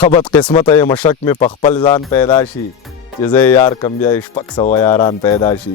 خبت قسمت یم شک مې په خپل ځان پیدا شي چې زه یار کم بیا 600 یاران پیدا شي.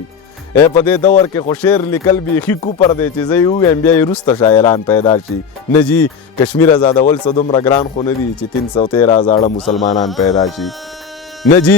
په دې دور کې خو شعر لیکل بیخي کوپر دی چې زه یې ووایم بیا یې وروسته شاعران پیدا شي. نه جي کشمیر ازادول څه دومره ګران خو نه دي چې 313 زاړه مسلمانان پیدا شي. نه جي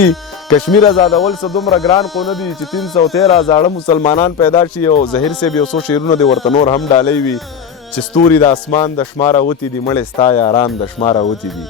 کشمیر ازادول څه دومره ګران خو نه دي چې 313 زاړه مسلمانان پیدا شي. او ظهیر صاحب یو څو شعرونه دې ورته نور هم ډالۍ وي چې ستوري د اسمان د شماره وتي دي مړې ستا یاران د شماره وتي دي.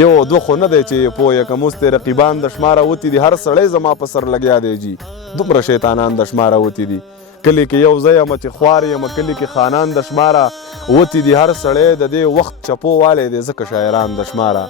یو دوه خو نه دی چې پوه که مست رقیبان د شماره وتي دي هر سړی زما په سر لګیا دی جي دومره شیطانان د شماره وتي دي. کلي کې یو ځای یم چې خوار یم کلي کې خانان د شماره وتي دي هر سړی د دې وخت چپو والی دی ځکه شاعران د شماره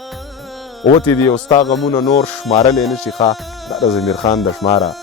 وتي دي. او ستا غمونه نور شمارلی نه شي ښه دا د ضمیر خان د شماره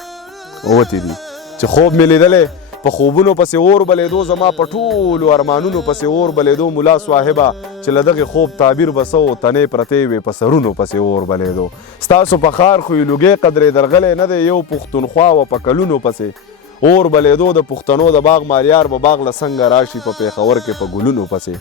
وتي دي. چې خوب مې لیدلی په خوبونو پسې اور بلیدو زما په ټولو ارمانونو پسې اور بلیدو مولا صاحبه چې له دغې خوب تعبیر به څه و تنې پرتې وې په سرونو پسې اور بلیدو. ستاسو په ښار خو یې لوګې قدرې درغلی نه دی یو پښتونخوا و په کلونو پسې اور بلیدو د پښتنو د باغ ماریار به باغ له څنګه راشي په پېښور کې په ګلونو پسې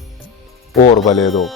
اور بلیدو.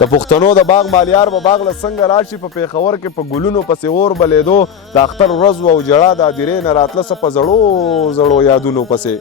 د پښتنو د باغ مالیار به باغ له څنګه راشي په پېښور کې په ګلونو پسې اور بلیدو. د اختر ورځ وه او جړا د هدیرې نه راتله څه په زړو زړو یادونو پسې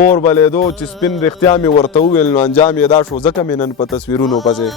اور بلیدو. چې سپین رښتیا مې ورته وویل نو انجام یې دا شو ځکه مې نن په تصویرونو پسې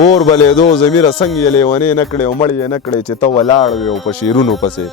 اور بلیدو. ضمیره څنګ یې لیونې نه کړې او مړ یې نه کړې چې ته ولاړ وې او په شعرونو پسې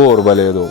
اور بلیدو.